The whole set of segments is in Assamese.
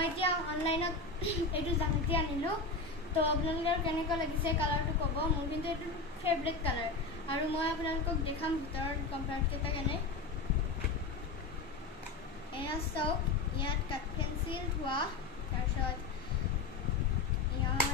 মই এতিয়া অনলাইনত এইটো জানতি আনিলো তো আপোনালোকৰ কেনেকুৱা লাগিছে কালাৰটো ক'ব মোৰ কিন্তু এইটো ফেভৰেট কালাৰ আৰু মই আপোনালোকক দেখাম ভিতৰৰ কম্পাউণ্ড কেইটা কেনে এয়া চাওক ইয়াত কাট পেন্সিল হোৱা তাৰপিছত ইয়াত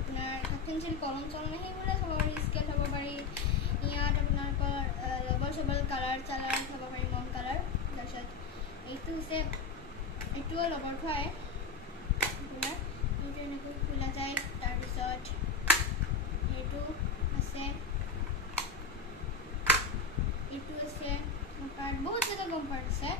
আপোনাৰ কাট পেন্সিল কলম চলম সেইবোৰে থ'ব পাৰি স্কেল থ'ব পাৰি ইয়াত আপোনালোকৰ ৰবৰ চবৰ কালাৰ চালাৰ থ'ব পাৰি মম কালাৰ তাৰপিছত এইটো হৈছে এইটোও ৰবৰ থোৱাই আপোনাৰ এইটো এনেকৈ খোলা যায় তাৰপিছত এইটো আছে কম্পাৰ্ট বহুত জেগা কম্পাৰ্ট আছে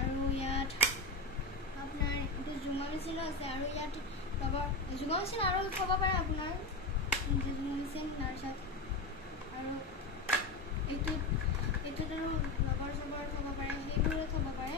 আৰু ইয়াত আপোনাৰ এইটো জুমা মেচিনো আছে আৰু ইয়াত ৰবৰ জুমা মেচিন আৰু থ'ব পাৰে আপোনাৰ জুমা মেচিন তাৰপিছত আৰু এইটোত আৰু ৰবৰ চবৰ থ'ব পাৰে সেইবোৰো থ'ব পাৰে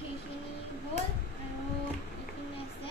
সেইখিনি হ'ল আৰু এইখিনি আছে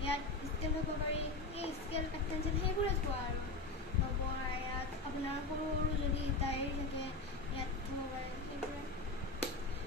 ইয়াত স্কেল থ'ব পাৰি এই স্কেল কাট পেন্সিল সেইবোৰে থোৱা আৰু ৰবৰ ইয়াত আপোনাৰ সৰু সৰু যদি টায়াৰ থাকে ইয়াত থ'ব পাৰে সেইবোৰে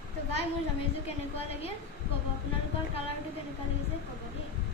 তো গাই মোৰ জামেজটো কেনেকুৱা লাগিল ক'ব আপোনালোকৰ কালাৰটো কেনেকুৱা লাগিছে ক'ব দেই